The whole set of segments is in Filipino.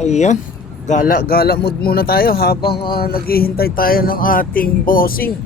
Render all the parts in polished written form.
Ayan, gala-gala mood muna tayo habang naghihintay tayo ng ating bossing.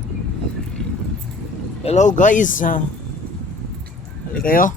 Hello guys, hali kayo.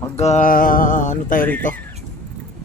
Mag ano tayo rito?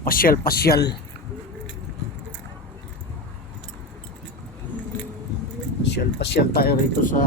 Pasyal-pasyal. Pasyal-pasyal tayo rito sa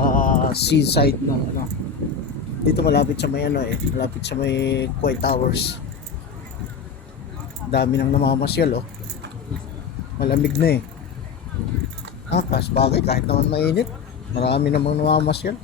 seaside ng ano. Dito malapit sa may ano malapit sa may KUWAIT Towers. Dami nang namamasyal oh. Malamig na eh. Kas bagay kahit naman mainit. Marami namang namamasyal.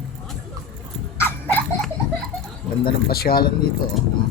Ganda ng pasyalan dito oh.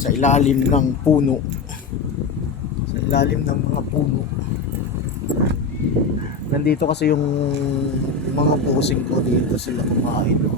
Sa ilalim ng puno. Sa ilalim ng mga puno. Nandito kasi yung mga bossing ko dito sila kumain oh.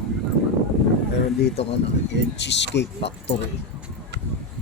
Pero dito ano, yung Cheesecake Factory.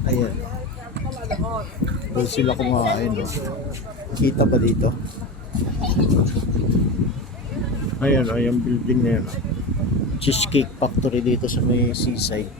Ayan. Doon sila kumain oh. Kita ba dito? Ayan oh, yung building na yun oh. Cheesecake Factory dito sa may seaside.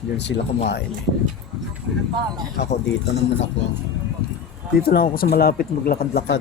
Diyan sila kumain eh. Ako dito naman ako. Dito lang ako sa malapit maglakad-lakad.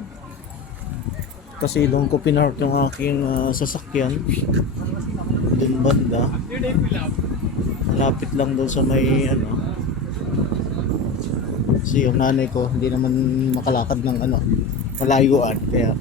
Kasi doon ko pinark yung aking sasakyan. Doon banda. Malapit lang doon sa may ano. Kasi yung nanay ko hindi naman makalakad ng ano malayuan, kaya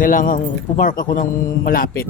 kailangan pumark ako ng malapit.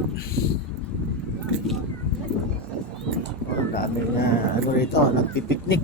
Ang dami na ano rito, nagpipiknik.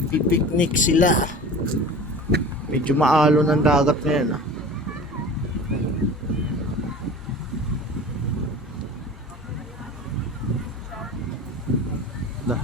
Nagpipiknik sila. Medyo maalon ang dagat ngayon ah.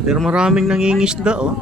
Pero maraming nangingisda oh.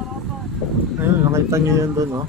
Ayun, nakita nyo yan doon oh.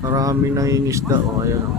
Maraming nangingisda oh, ayun oh.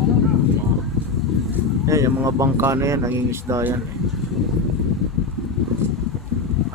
Ayan, yung mga bangka na yan, nangingisda yan.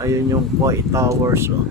Ayun yung KUWAIT Towers oh.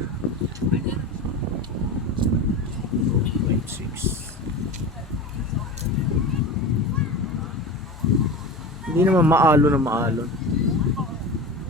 2.6. Hindi naman maalon na maalon.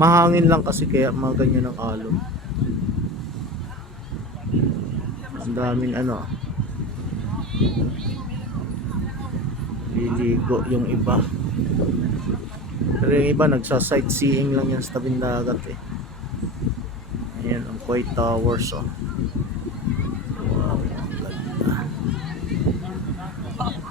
Mahangin lang kasi kaya mga ganyan ang alon. Ang daming ano. Liligo yung iba. Pero yung iba nagsa-sightseeing lang yan sa tabing dagat eh. Ayan ang KUWAIT Towers oh. Wow, ang ganda.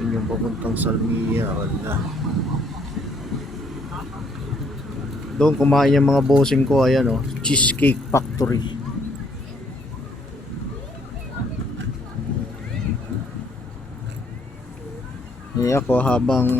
Yun yung papuntang Salmiya, wala. Doon kumain yung mga bossing ko, ayan oh, Cheesecake Factory. Ngayon ako habang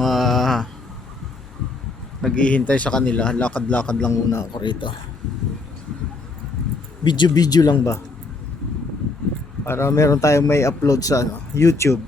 naghihintay sa kanila, lakad-lakad lang muna ako rito. Video lang ba? Para meron tayong may upload sa ano, YouTube.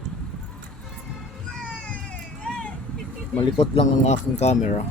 Malikot lang ang aking camera.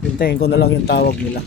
Hintayin ko na lang yung tawag nila.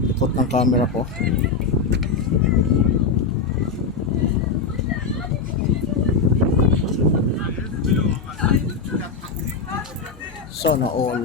Likot ng camera ko. Sana all.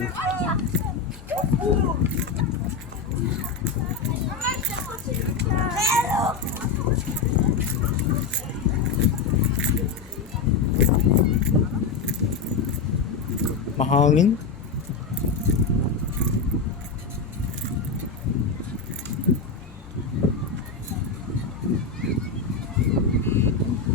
Mahangin.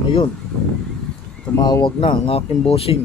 Ayun. Tumawag na ang aking bossing.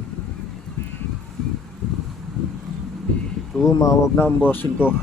Tumawag na ang bossing ko.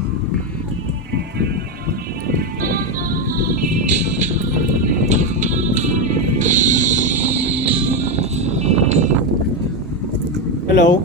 Hello.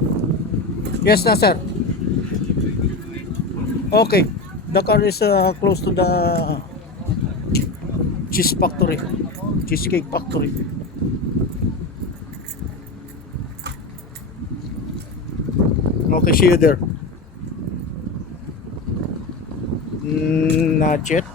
Yes na sir. Okay. The car is close to the Cheesecake Factory. Okay, see you there. Not yet.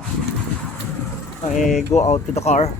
go out to the car.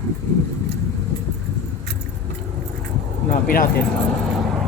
Hanapin natin.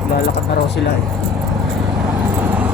Lalakad na raw sila eh.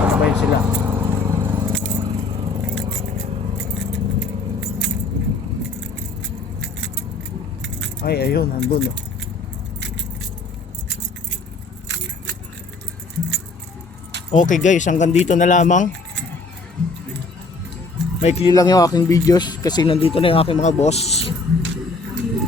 Ano ba yun sila? Ay, ayun, nandun oh. Okay guys, hanggang dito na lamang. Maikli lang yung aking videos kasi nandito na yung aking mga boss.